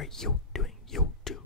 are you doing? You doing?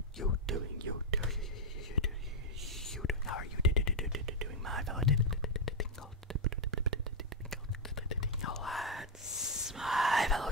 How are you doing, my fellow lads? My fellow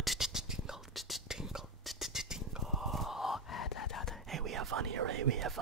Hey, we have fun here. We have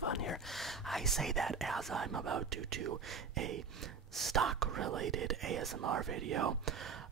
fun here. I say that as I'm about to do a stock-related ASMR video.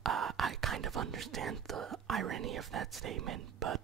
I kind of understand the irony of that statement, but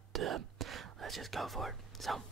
let's just go for it. So,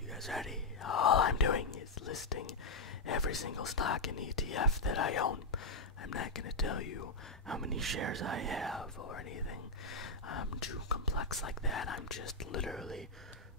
you guys ready? All I'm doing is listing every single stock and ETF that I own. I'm not going to tell you how many shares I have or anything too complex like that. I'm just literally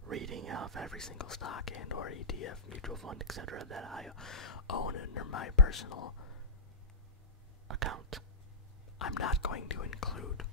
reading off every single stock and or ETF, mutual fund, etc. that I own under my personal account. I'm not going to include,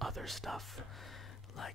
other stuff like,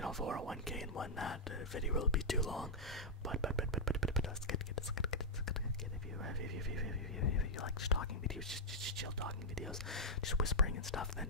401k and whatnot. The video will be too long, but let's get if you like just talking videos, just chill talking videos, just whispering and stuff, then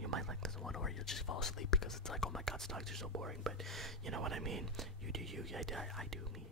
you might like this one, or you'll just fall asleep because it's like, oh my god, stocks are so boring. But you know what I mean. You do you, I do me.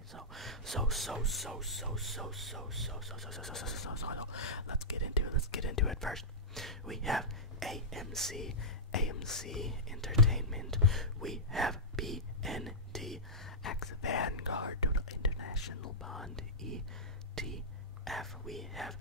So let's get into it. First, we have AMC Entertainment. We have BND X Vanguard Total International Bond ETF. We have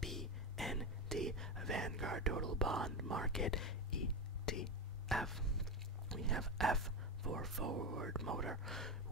BND Vanguard Total Bond Market ETF. We have F for Ford Motor.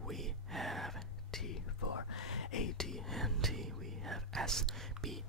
We have T for AT&T. We have SBUX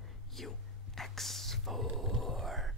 for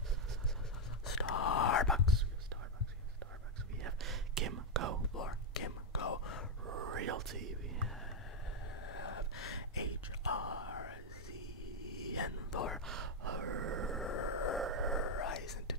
Starbucks. We have Kimco for Kimco Realty. We have HRZN for Horizon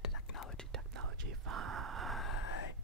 Technology Fine.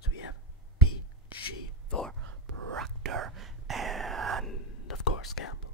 So we have PG for Procter, and of course Campbell.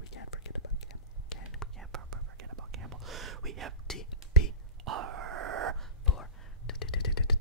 We can't forget about Campbell. We can't forget about Campbell. We have TPR for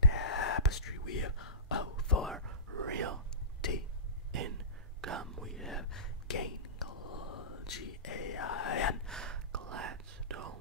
Tapestry. We have O for Realty Income. We have Gain, GAIN, Gladstone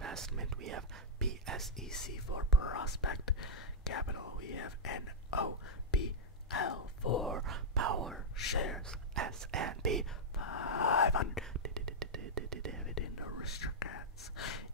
Investment. We have PSEC for Prospect Capital. We have NOBL for Power Shares, S&P 500 Dividend Aristocrats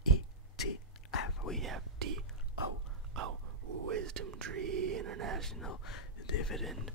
ETF. We have DOO Wisdom Tree International Dividend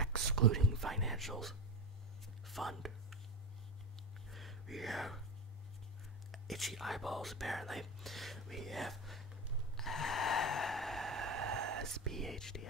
Excluding Financials Fund. We have itchy eyeballs apparently. We have SPHD,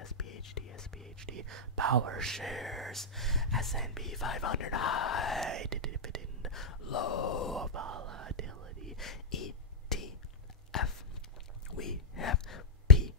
Power Shares, S&P 500 High Dividend, Low Volatility ETF. We have PEY,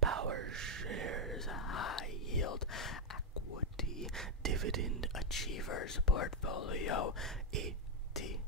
Power Shares, High Yield Equity Dividend Achievers Portfolio ETF.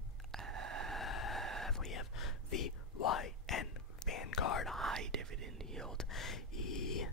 We have VYN, Vanguard High Dividend Yield ETF.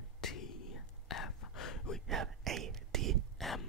We have ADM,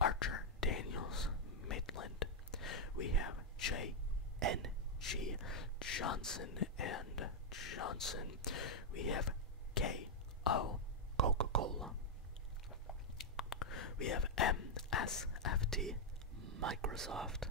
Archer Daniels Maitland. We have JNG, Johnson and Johnson. We have KO, Coca-Cola. We have MSFT, Microsoft.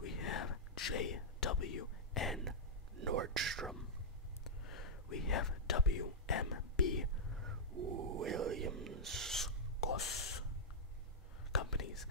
We have JWN, Nordstrom. We have WMB, Williams Companies.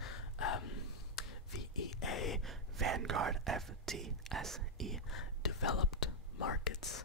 VEA, Vanguard FTSE, Developed Markets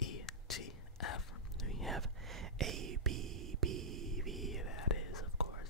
ETF. We have ABBV, that is, of course,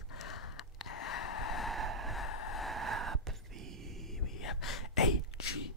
APV. We have AGNC,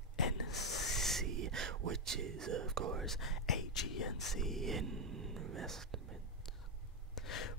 which is, of course, AGNC Investments.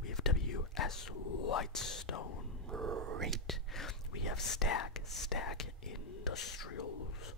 We have WS Whitestone Rate. We have Stack Industrials.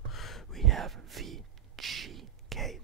We have VGK,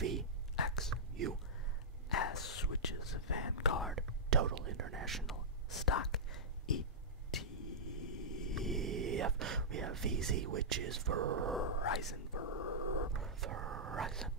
VXUS, which is Vanguard Total International Stock ETF. We have VZ, which is Verizon.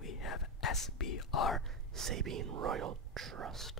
We have SBR, Sabine Royal Trust.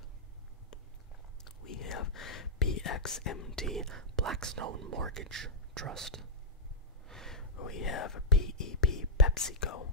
We have BXMT, Blackstone Mortgage Trust. We have PEP, PepsiCo.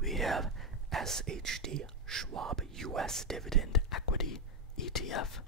We have SHD, Schwab US Dividend Equity ETF.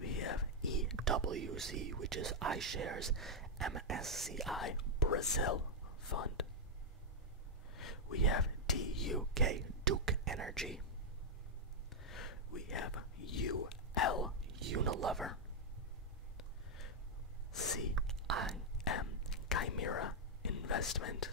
We have EWZ, which is iShares MSCI Brazil Fund. We have DUK, Duke Energy. We have UL, Unilever. CIM, Chimera Investment.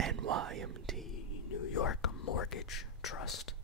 NYMD, New York Mortgage Trust.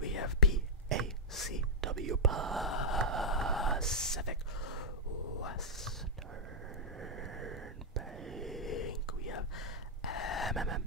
We have PACW, Pacific Western Bank. We have MMM.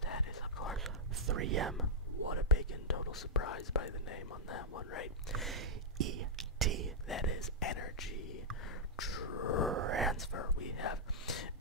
That is, of course, 3M. What a big and total surprise by the name on that one, right? ET, that is Energy Transfer. We have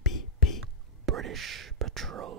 BP, British Petroleum.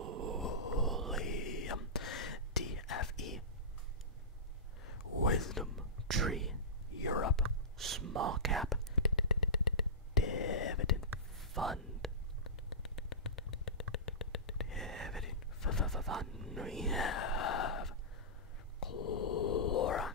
DFE, Wisdom Tree, Europe, Small Cap Dividend Fund. We have Clorox,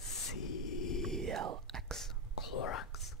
CLX, Clorox,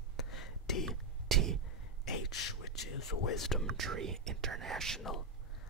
DTH, which is Wisdom Tree International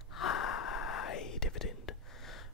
High Dividend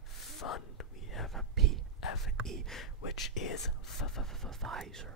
Fund. We have a PFE, which is Pfizer.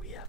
We have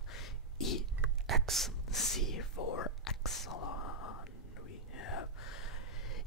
EXC for Exelon. We have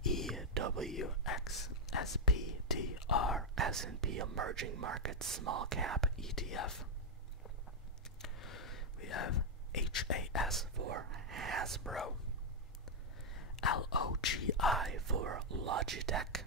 EWX, SPDR, S&P Emerging Markets Small Cap ETF. We have HAS for Hasbro, LOGI for Logitech,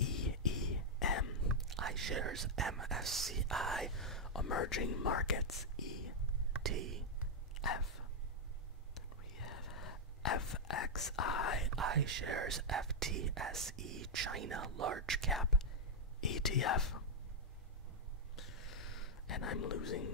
EEM, iShares MSCI Emerging Markets ETF. We have FXI, iShares FTSE China Large Cap ETF. And I'm losing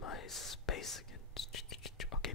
my space again. Okay,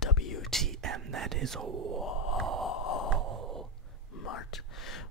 WTM, that is Walmart.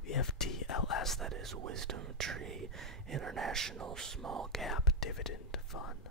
We have TLS, that is Wisdom Tree International Small Cap Dividend Fund.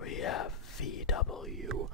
We have VWO,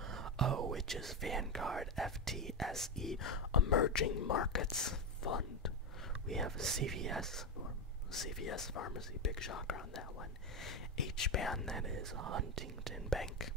which is Vanguard FTSE Emerging Markets Fund. We have CVS Pharmacy, big shocker on that one. HBAN, that is Huntington Bank.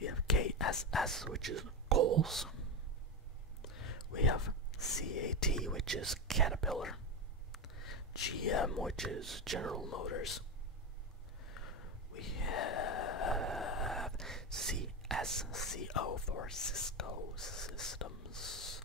We have KSS, which is Kohl's. We have CAT, which is Caterpillar. GM, which is General Motors. We have CSCO for Cisco Systems.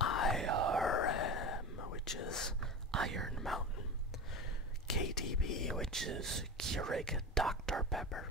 IRM, which is Iron Mountain. KDB, which is Keurig Dr. Pepper.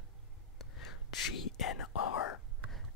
GNR,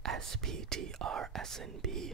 SPDR, S&B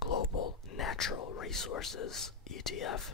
Global Natural Resources ETF.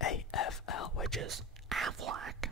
AFL, which is Aflac.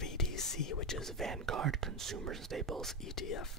VDC, which is Vanguard Consumer Staples ETF.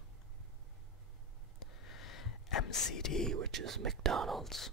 MCD, which is McDonald's.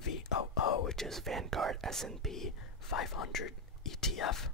VOO, which is Vanguard S&P 500 ETF.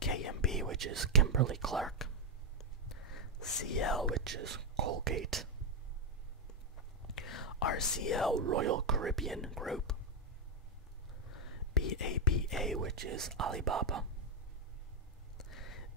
KMB, which is Kimberly-Clark. CL, which is Colgate. RCL, Royal Caribbean Group. BABA, which is Alibaba.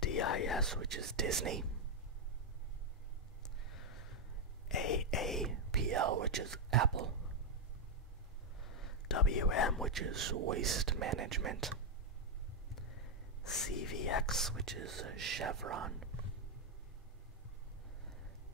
DIS, which is Disney. AAPL, which is Apple. WM, which is Waste Management. X, which is Chevron.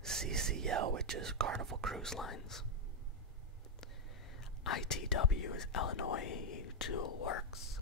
CCL, which is Carnival Cruise Lines. ITW is Illinois Tool Works.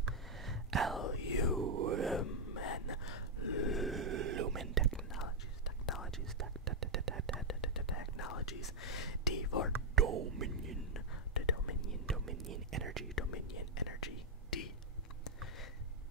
LUMN, Lumen Technologies. D for Dominion, Dominion Energy, D.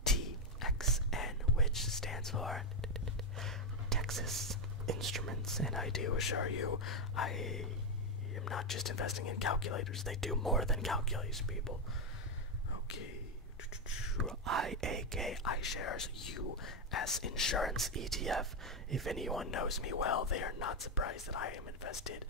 TXN, which stands for Texas Instruments, and I do assure you, I am not just investing in calculators. They do more than calculators, people. Okay. IAK, iShares US Insurance ETF. If anyone knows me well, they are not surprised that I am invested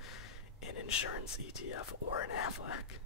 in insurance ETF or an Aflac.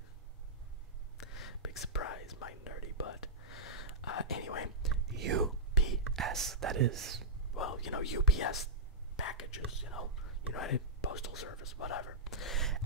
Big surprise, my nerdy butt. Anyway, UPS, that is, well, you know, UPS packages, you know, United Postal Service, whatever.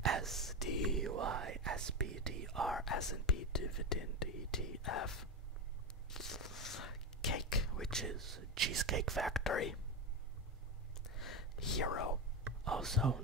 SDY, SPDR, S&P Dividend ETF. Cake, which is Cheesecake Factory. Hero, also,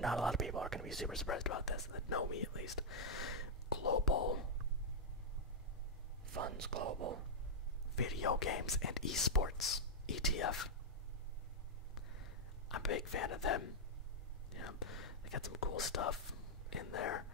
not a lot of people are going to be super surprised about this, that know me at least. Global, Funds Global, Video Games and Esports ETF. I'm a big fan of them. Yeah, they got some cool stuff in there.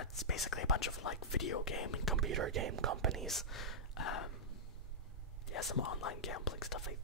It's basically a bunch of like video game and computer game companies. Yeah, some online gambling stuff, I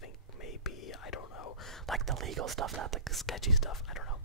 think, maybe, I don't know, like the legal stuff, not like the sketchy stuff, I don't know.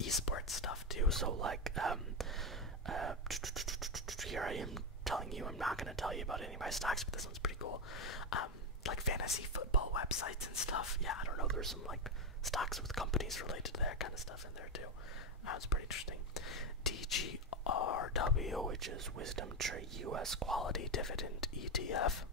Esports stuff too, so like, here I am telling you, I'm not going to tell you about any of my stocks, but this one's pretty cool. Like fantasy football websites and stuff. Yeah, I don't know, there's some like stocks with companies related to that kind of stuff in there too. It's pretty interesting. DGRW, which is Wisdom Tree US Quality Dividend ETF.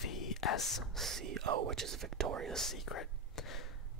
VSCO, which is Victoria's Secret,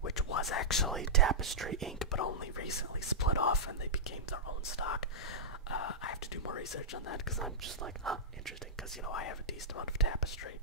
which was actually Tapestry Inc., but only recently split off and they became their own stock. I have to do more research on that because I'm just like, interesting, because, you know, I have a decent amount of Tapestry,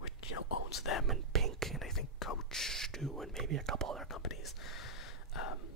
which, you know, owns them and Pink, and I think Coach too, and maybe a couple other companies.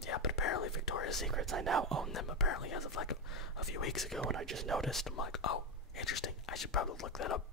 Yeah, but apparently Victoria's Secrets, I now own them, apparently, as of like a few weeks ago, and I just noticed. I'm like, oh, interesting, I should probably look that up.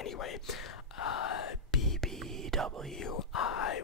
Anyway, BBWI,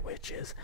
which is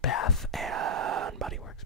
Bath and Body Works,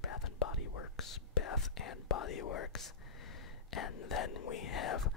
and then we have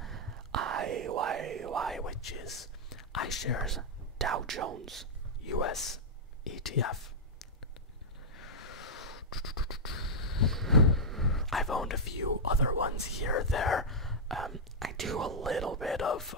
IYY, which is iShares Dow Jones US ETF. I've owned a few other ones here or there. I do a little bit of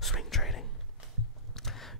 swing trading,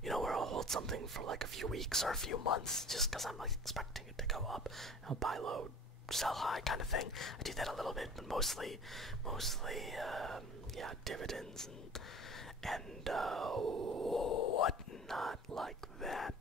you know, where I'll hold something for like a few weeks or a few months just because I'm like expecting it to go up. I'll buy low, sell high kind of thing. I do that a little bit, but mostly yeah, dividends and whatnot like that.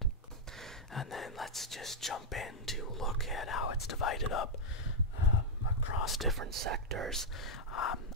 And then let's just jump in to look at how it's divided up across different sectors.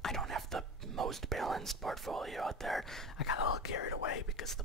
I don't have the most balanced portfolio out there. I got a little carried away because the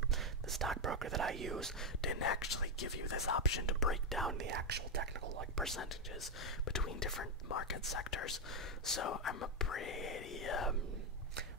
stockbroker that I use didn't actually give you this option to break down the actual technical like percentages between different market sectors. So I'm a pretty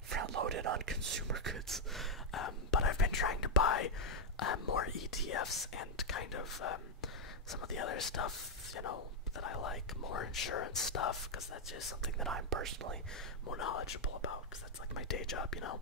front-loaded on consumer goods, but I've been trying to buy more ETFs and kind of some of the other stuff, you know, that I like, more insurance stuff, because that's just something that I'm personally more knowledgeable about, because that's like my day job, you know,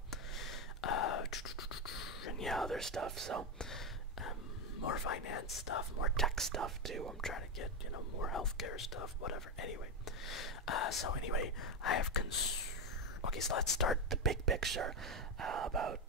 and yeah, other stuff. So more finance stuff, more tech stuff too. I'm trying to get, you know, more healthcare stuff, whatever. Anyway, so anyway, I have okay, so let's start the big picture.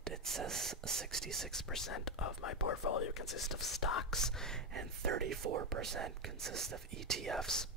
It says 66% of my portfolio consists of stocks and 34% consists of ETFs,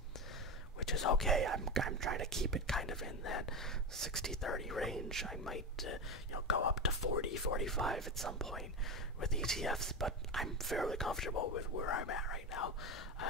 which is okay. I'm trying to keep it kind of in that 60-30 range. I might you know, go up to 40-45 at some point with ETFs, but I'm fairly comfortable with where I'm at right now.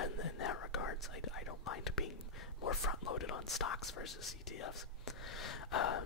And in that regards, I don't mind being more front-loaded on stocks versus ETFs.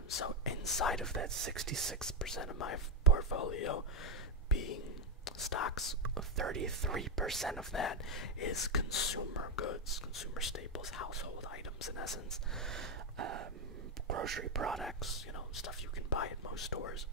So inside of that 66% of my portfolio being stocks. 33% of that is consumer goods, consumer staples, household items in essence, grocery products, stuff you can buy at most stores.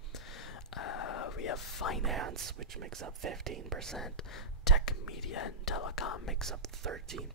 We have finance, which makes up 15%. Tech, media, and telecom makes up 13%.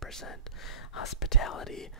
Hospitality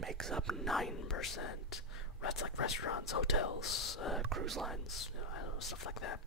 makes up 9%. That's like restaurants, hotels, cruise lines, I don't know, stuff like that.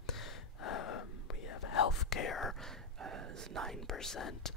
We have healthcare is 9%.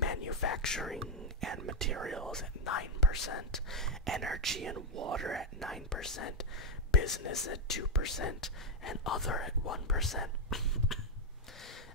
Manufacturing and materials at 9%. Energy and water at 9%. Business at 2%. And other at 1%.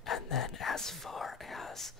And then as far as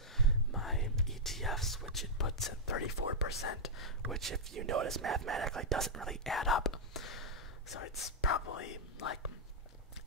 my ETFs, which it puts at 34%, which if you notice mathematically doesn't really add up. So it's probably like,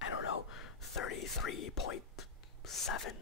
I don't know, 33.7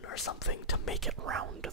or something to make it round to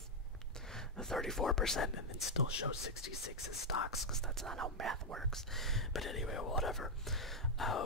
the 34%, and then still show 66 as stocks, because that's not how math works. But anyway, whatever.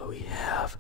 We have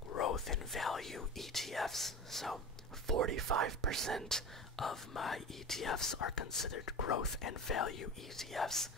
growth in value ETFs. So 45% of my ETFs are considered growth and value ETFs.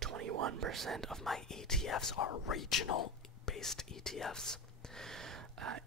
21% of my ETFs are regional based ETFs.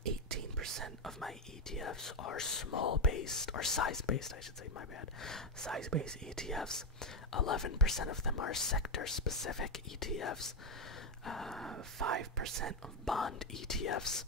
18% of my ETFs are small based, or size based, I should say, my bad. Size based ETFs. 11% of them are sector specific ETFs. 5% of bond ETFs.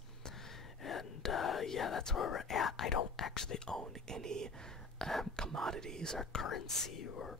And yeah, that's where we're at. I don't actually own any commodities or currency or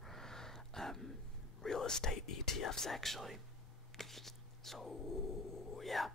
real estate ETFs actually. So yeah,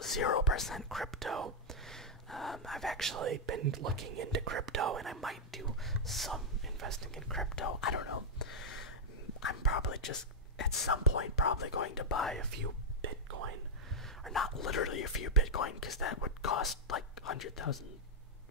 0% crypto. I've actually been looking into crypto, and I might do some investing in crypto. I don't know. I'm probably just at some point probably going to buy a few Bitcoin, or not literally a few Bitcoin, because that would cost like $100,000,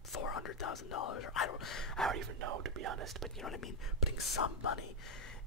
$400,000, or I don't even know, to be honest. But you know what I mean. Putting some money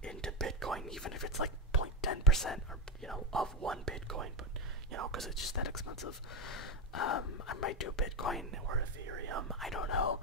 into Bitcoin, even if it's like 0.10% or of one Bitcoin, but because it's just that expensive. I might do Bitcoin or Ethereum. I don't know.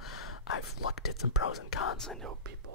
I've looked at some pros and cons. I know people,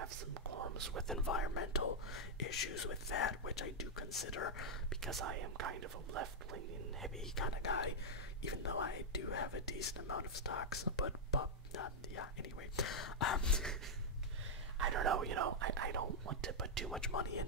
have some qualms with environmental issues with that, which I do consider, because I am kind of a left-leaning hippie kind of guy, even though I do have a decent amount of stocks. But yeah. Anyway, I don't know. I don't want to put too much money in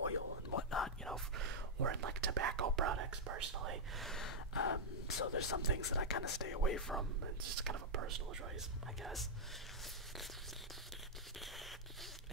oil and whatnot, or in tobacco products personally. So there's some things that I kind of stay away from. It's just kind of a personal choice, I guess.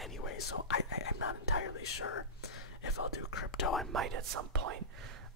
Anyway, so I'm not entirely sure if I'll do crypto. I might at some point.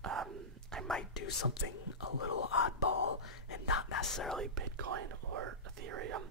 I might do something a little oddball and not necessarily Bitcoin or Ethereum.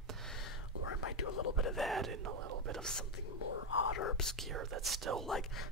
Or I might do a little bit of that and a little bit of something more odd or obscure that's still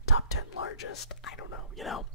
top 10 largest. I don't know,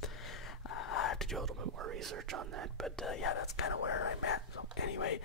I have to do a little bit more research on that, but yeah, that's kind of where I'm at. So anyway,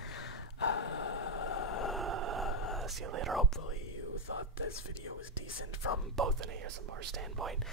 see you later. Hopefully you thought this video was decent from both an ASMR standpoint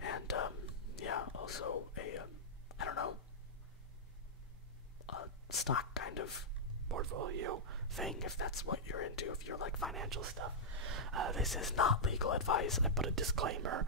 and yeah, also a I don't know, a stock kind of portfolio thing, if that's what you're into, if you're like financial stuff. This is not legal advice. I put a disclaimer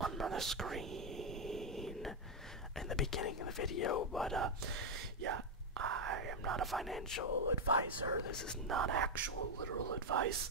on the screen in the beginning of the video, but yeah, I am not a financial advisor. This is not actual literal advice.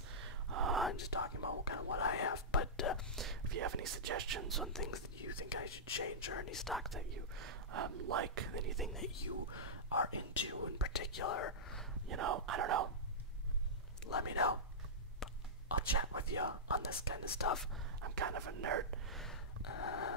I'm just talking about kind of what I have, but if you have any suggestions on things that you think I should change, or any stock that you like, anything that you are into in particular, I don't know, let me know. I'll chat with you on this kind of stuff. I'm kind of a nerd,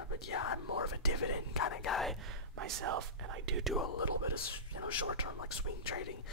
but yeah, I'm more of a dividend kind of guy myself, and I do a little bit of short-term swing trading,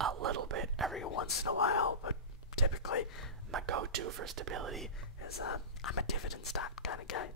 a little bit every once in a while, but typically my go-to for stability is I'm a dividend stock kind of guy.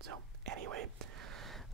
So anyway,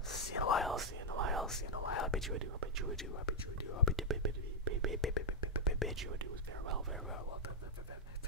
see you in a while, see you in a while, see you in a while. I bet you I do, I bet you I do, I bet you I do, I bet you I do.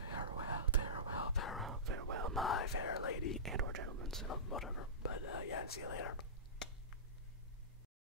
Farewell, farewell, farewell, my fair lady and or gentlemen, whatever. But yeah, see you later.